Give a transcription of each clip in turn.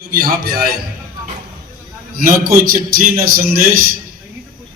लोग यहाँ पे आए, न कोई चिट्ठी न संदेश,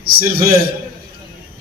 सिर्फ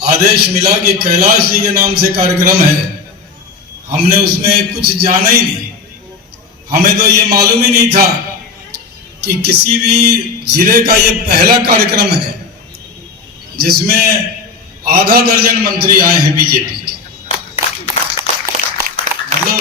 आदेश मिला कि कैलाश जी के नाम से कार्यक्रम है। हमने उसमें कुछ जाना ही नहीं, हमें तो ये मालूम ही नहीं था कि किसी भी जिले का ये पहला कार्यक्रम है जिसमें आधा दर्जन मंत्री आए हैं बीजेपी के। मतलब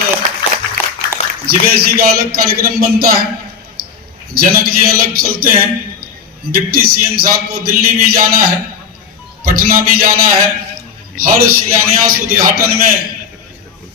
जीवेश जी का अलग कार्यक्रम बनता है, जनक जी अलग चलते हैं, डिप्टी सीएम साहब को दिल्ली भी जाना है, पटना भी जाना है, हर शिलान्यास उद्घाटन में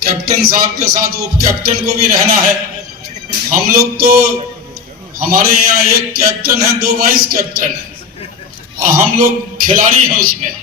कैप्टन साहब के साथ उप कैप्टन को भी रहना है। हम लोग तो हमारे यहाँ एक कैप्टन है, 2 वाइस कैप्टन है और हम लोग खिलाड़ी हैं उसमें।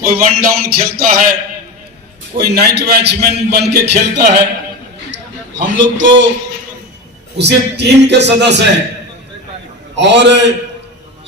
कोई 1 डाउन खेलता है, कोई नाइट वॉचमैन बन के खेलता है। हम लोग तो उसी टीम के सदस्य हैं और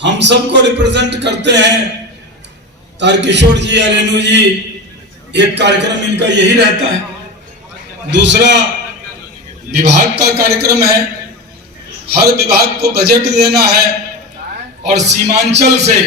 हम सबको रिप्रेजेंट करते हैं। तारकिशोर जी या रेणु जी, एक कार्यक्रम इनका यही रहता है। दूसरा विभाग का कार्यक्रम है, हर विभाग को बजट देना है। और सीमांचल से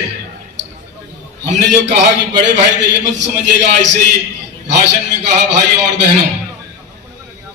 हमने जो कहा कि बड़े भाई तो ये मत समझिएगा ऐसे ही भाषण में कहा भाइयों और बहनों,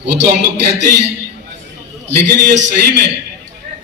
वो तो हम लोग कहते ही हैं, लेकिन ये सही में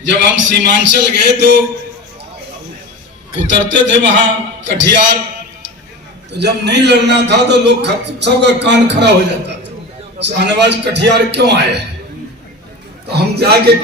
जब हम सीमांचल गए तो उतरते थे वहां कटिहार, तो जब नहीं लड़ना था तो लोग सबका कान खड़ा हो जाता था, शाहनवाज कटिहार क्यों आए। तो हम जाके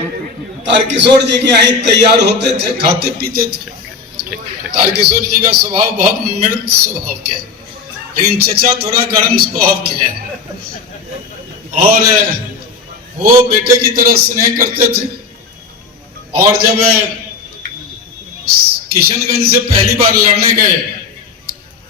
तारकिशोर जी के यहाँ तैयार होते थे, खाते पीते थे। तारकिशोर जी का स्वभाव बहुत मृत स्वभाव के है, लेकिन चचा थोड़ा गर्म स्वभाव के है और वो बेटे की तरह स्नेह करते थे। और जब किशनगंज से पहली बार लड़ने गए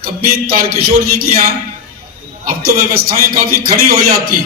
तब भी तारकिशोर जी की यहाँ, अब तो व्यवस्थाएं काफी खड़ी हो जाती,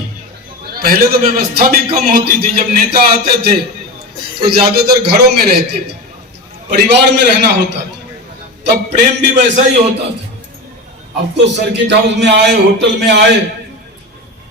पहले तो व्यवस्था भी कम होती थी। जब नेता आते थे तो ज्यादातर घरों में रहते थे, परिवार में रहना होता था, तब प्रेम भी वैसा ही होता था। अब तो सर्किट हाउस में आए, होटल में आए,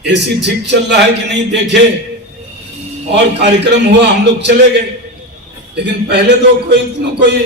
एसी ठीक चल रहा है कि नहीं देखे और कार्यक्रम हुआ, हम लोग चले गए। लेकिन पहले तो कोई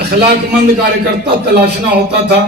अखलाकमंद कार्यकर्ता तलाशना होता था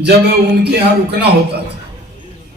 जब उनके यहाँ रुकना होता था।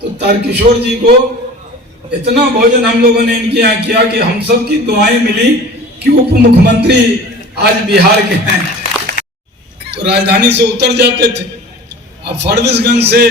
तो तारकिशोर जी को इतना भोजन हम लोगों ने इनके यहाँ किया कि हम सब की दुआएं मिली कि उप मुख्यमंत्री आज बिहार के हैं। तो राजधानी से उतर जाते थे, अब फरबिसगंज से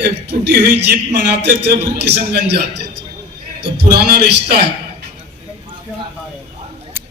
एक टूटी हुई जीप मंगाते थे, फिर किशनगंज जाते थे। तो पुराना रिश्ता है।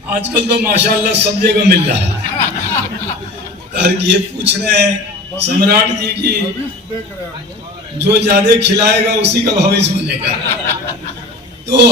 आजकल तो माशाल्लाह सब जगह मिल रहा है। ये पूछ रहे हैं सम्राट जी की जो ज्यादा खिलाएगा उसी का भविष्य बनेगा। तो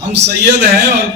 हम सैयद हैं और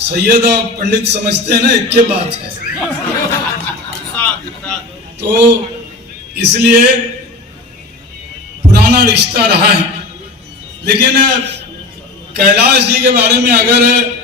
सैयद और पंडित समझते हैं ना, एक के बात है। तो इसलिए पुराना रिश्ता रहा है। लेकिन कैलाश जी के बारे में अगर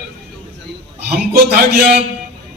हमको था कि अब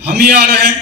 हम ही आ रहे हैं,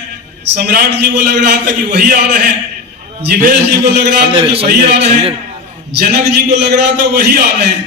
सम्राट जी को लग रहा था कि वही आ रहे हैं, जीवेश जी को लग रहा था कि वही आ रहे हैं, जनक जी को लग रहा था वही आ रहे हैं,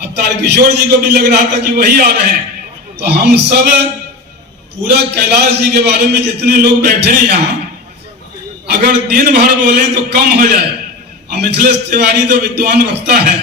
अब तारकिशोर जी को भी लग रहा था कि वही आ रहे हैं। तो हम सब पूरा कैलाश जी के बारे में जितने लोग बैठे हैं यहाँ, अगर दिन भर बोले तो कम हो जाए। और मिथिलेश तिवारी तो विद्वान वक्ता है,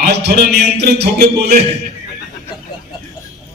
आज थोड़ा नियंत्रित होके बोले हैं,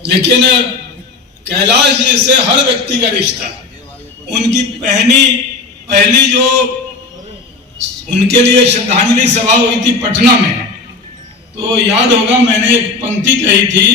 लेकिन कैलाश जी से हर व्यक्ति का रिश्ता, उनकी पहली जो उनके लिए श्रद्धांजलि सभा हुई थी पटना में, तो याद होगा मैंने एक पंक्ति कही थी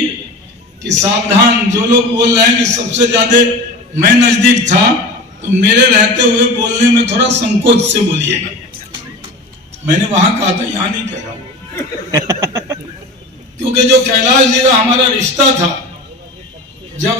कि सावधान, जो लोग बोल रहे हैं कि सबसे ज्यादा मैं नजदीक था, तो मेरे रहते हुए बोलने में थोड़ा संकोच से बोलिएगा। मैंने वहां कहा था, यहाँ नहीं कह रहा हूं। क्योंकि जो कैलाश जी का हमारा रिश्ता था, जब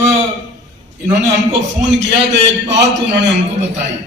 इन्होंने हमको फोन किया तो एक बात उन्होंने हमको बताई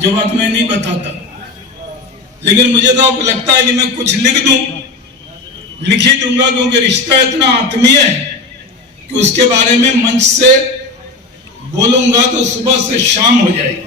जो बात मैं नहीं बताता, लेकिन मुझे तो अब लगता है कि मैं कुछ लिख ही दूंगा, क्योंकि रिश्ता इतना आत्मीय है कि उसके बारे में मंच से बोलूंगा तो सुबह से शाम हो जाएगी।